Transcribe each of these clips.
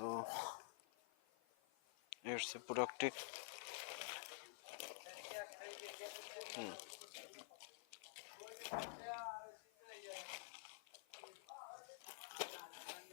তো হচ্ছে প্রোডাক্টটি।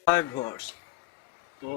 হাই ভিউয়ার্স, তো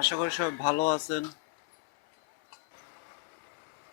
আশা করি সবাই ভালো আছেন।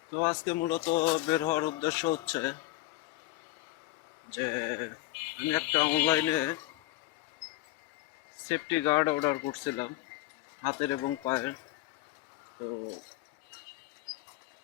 তো আজকে মূলত বের হওয়ার উদ্দেশ্য হচ্ছে যে আমি একটা অনলাইনে সেফটি গার্ড অর্ডার করছিলাম হাতের এবং পায়ের। তো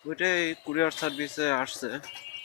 ওইটাই কুরিয়ার সার্ভিসে আসছে,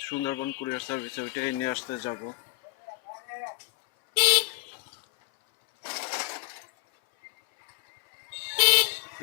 সুন্দরবন কুরিয়ার সার্ভিসে ওইটাই নিয়ে আসতে যাব।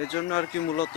এই জন্য আর কি মূলত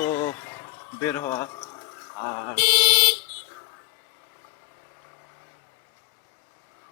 বের হওয়া। আর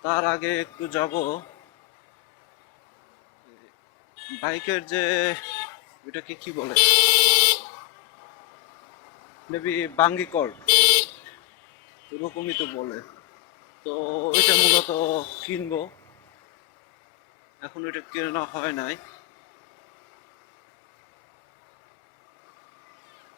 তার আগে একটু যাব বাইকের যে ওইটাকে কি বলে, মেবি বাঙ্গি কর্ড ওরকমই তো বলে। তো ওইটা মূলত কিনবো, এখন ওইটা কেনা হয় নাই।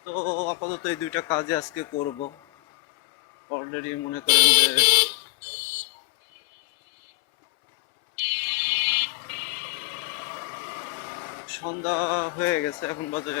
তো আপাতত এই দুইটা কাজে আজকে করব। অলরেডি মনে করেন যে সন্ধ্যা হয়ে গেছে, এখন বাজে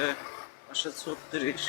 5:36।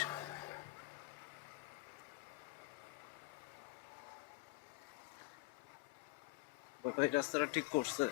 বাবা এই রাস্তাটা ঠিক করছে।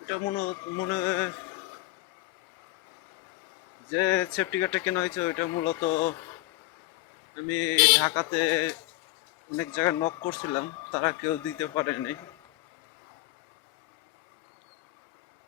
এটা মনে মনে যে সেফটি গার্ডটা কেনা হয়েছে ওইটা মূলত আমি ঢাকাতে অনেক জায়গায় নক করছিলাম, তারা কেউ দিতে পারেনি।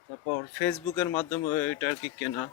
তারপর ফেসবুকের মাধ্যমে ওইটা আর কি কেনা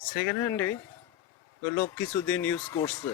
সেকেন্ড হ্যান্ডে। ওই লোক কিছুদিন ইউজ করছে,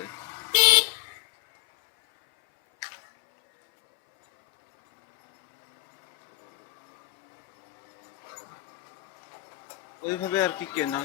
ওইভাবে আর কি কেনা।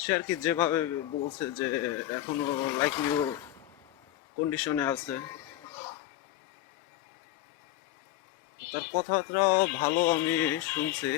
সে আর কি যেভাবে বলছে যে এখনো লাইক নিউ কন্ডিশনে আছে, তার কথাবার্তাও ভালো আমি শুনছি।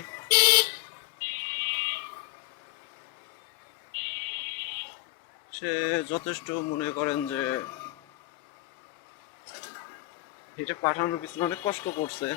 সে যথেষ্ট মনে করেন যে এটা পাঠানোর পিছনে অনেক কষ্ট করছে।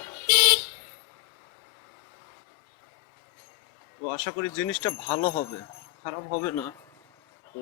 তো আশা করি জিনিসটা ভালো হবে, খারাপ হবে না। তো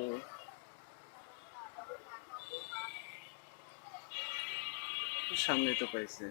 সামনে তো পাইছে।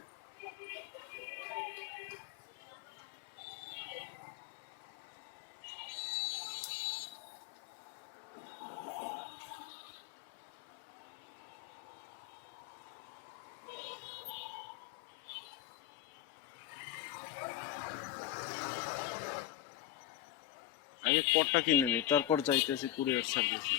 আগে কটটা কিনে নি, তারপর যাইতেছি কুরিয়ার সার্ভিসে।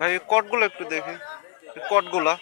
ভাই কটগুলো একটু দেখি, কটগুলা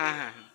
হ্যাঁ হ্যাঁ হ্যাঁ।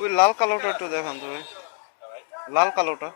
ওই লাল কালোটা একটু দেখান তো ভাই, লাল কালোটা।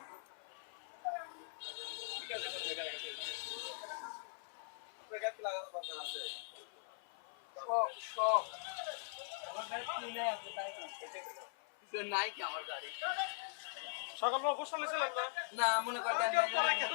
সকালবেলা গোসলে ছিলেন না? না মনে করেন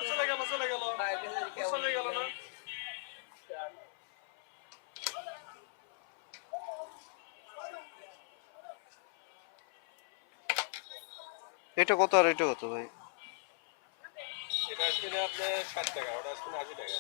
চলে গেল চলে গেল না। এটা কত আর এটা কত ভাই? এটা আসলে আপনার 60 টাকা, ওটা আসলে 80 টাকা।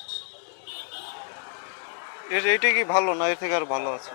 এইটা কি ভালো না? এর থেকে আর ভালো আছে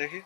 দেখি।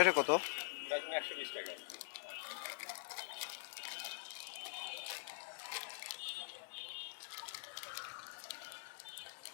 এটা কত? 120 টাকা।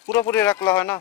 পুরোপুরি রাখলে হয় না?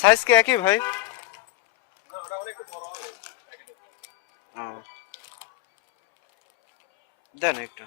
সাইজ কি একই ভাই? দেন একটু।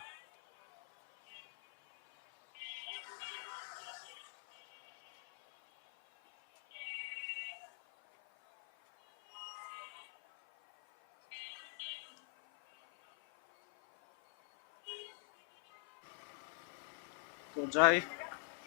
তো যাই,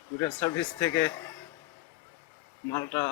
কুরিয়ার সার্ভিস থেকে মালটা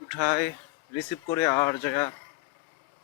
উঠাই, রিসিভ করে আর জায়গা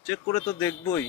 চেক করে তো দেখবই।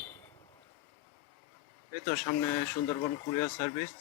এই তো সামনে সুন্দরবন কুরিয়ার সার্ভিস।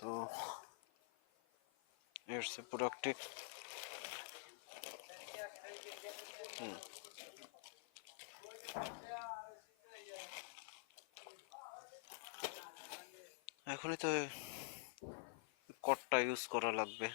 তো এসছে প্রোডাক্টটি। এখনই তো কোডটা ইউজ করা লাগবে।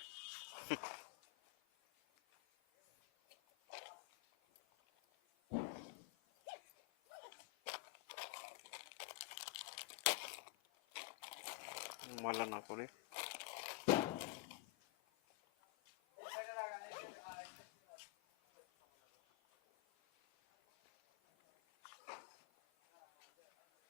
ময়লা না করে।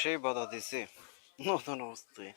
সেই বাধা দিছে নতুন অবস্থায়।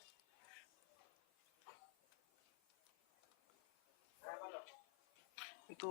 কিন্তু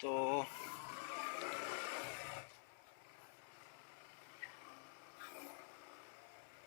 তো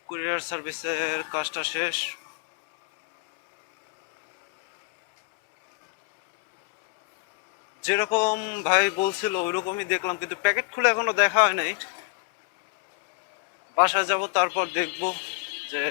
কুরিয়ার সার্ভিসের কাজটা শেষ। যেরকম ভাই বলছিল ওইরকমই দেখলাম, কিন্তু প্যাকেট খুলে এখনো দেখা হয় নাই। বাসায় যাব, তারপর দেখব যে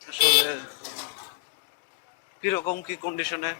আসলে কিরকম কি কন্ডিশনে।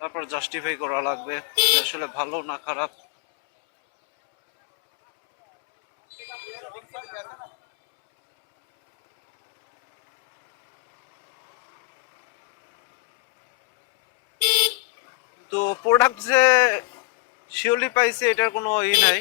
তারপর জাস্টিফাই করা লাগবে যে আসলে ভালো না খারাপ। তো প্রোডাক্ট যে শিওরলি পাইছে এটার কোনো ই নাই।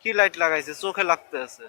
কি লাইট লাগাইছে? চোখে লাগতে আছে।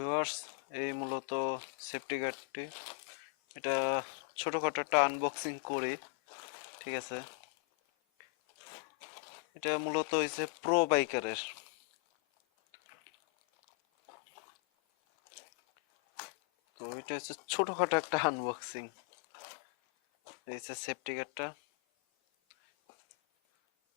ভিউয়ার্স, এই মূলত সেফটি গার্ডটি। এটা ছোটখাটো একটা আনবক্সিং করি, ঠিক আছে। এটা মূলত হইছে প্রো বাইকারের। তো এটা হচ্ছে ছোটখাটো একটা আনবক্সিং। এই হচ্ছে সেফটি গার্ডটা।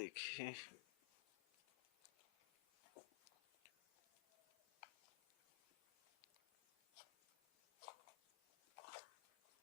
দেখি,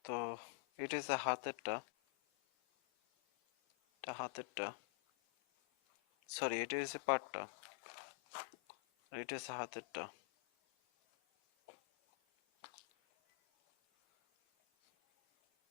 তো এটা হচ্ছে হাতেরটা, এটা হাতেরটা, সরি এটা হচ্ছে পাটটা, আর এটা হচ্ছে হাতেরটা।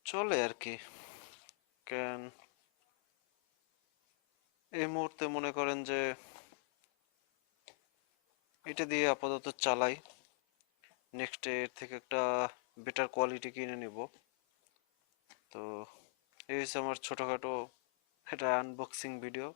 চলে আর কি, কেন এই মুহূর্তে মনে করেন যে এটা দিয়ে আপাতত চালাই, নেক্সট এর থেকে একটা বেটার কোয়ালিটি কিনে নিব। তো এই হচ্ছে আমার ছোটখাটো এটা আনবক্সিং ভিডিও।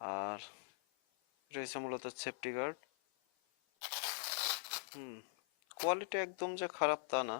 আর এটা হচ্ছে মূলত সেফটি গার্ড। কোয়ালিটি একদম যে খারাপ তা না,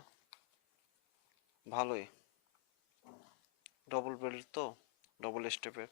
ভালোই। ডবল বেল্ট তো, ডবল স্টেপের।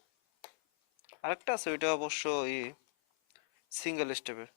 আরেকটা আছে, ওইটা অবশ্য সিঙ্গেল স্টেপের।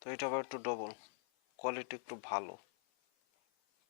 তো এটা আবার একটু ডবল, কোয়ালিটি একটু ভালো।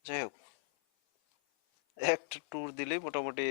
যাই হোক, একটা ট্যুর দিলেই মোটামুটি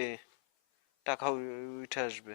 টাকা উঠে আসবে।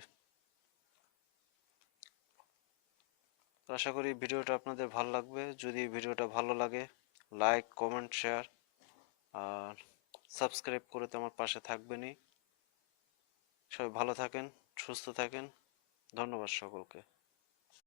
তো আশা করি ভিডিওটা আপনাদের ভালো লাগবে। যদি ভিডিওটা ভালো লাগে, লাইক, কমেন্ট, শেয়ার আর সাবস্ক্রাইব করে তো আমার পাশে থাকবেনই। সবাই ভালো থাকেন, সুস্থ থাকেন। ধন্যবাদ সকলকে।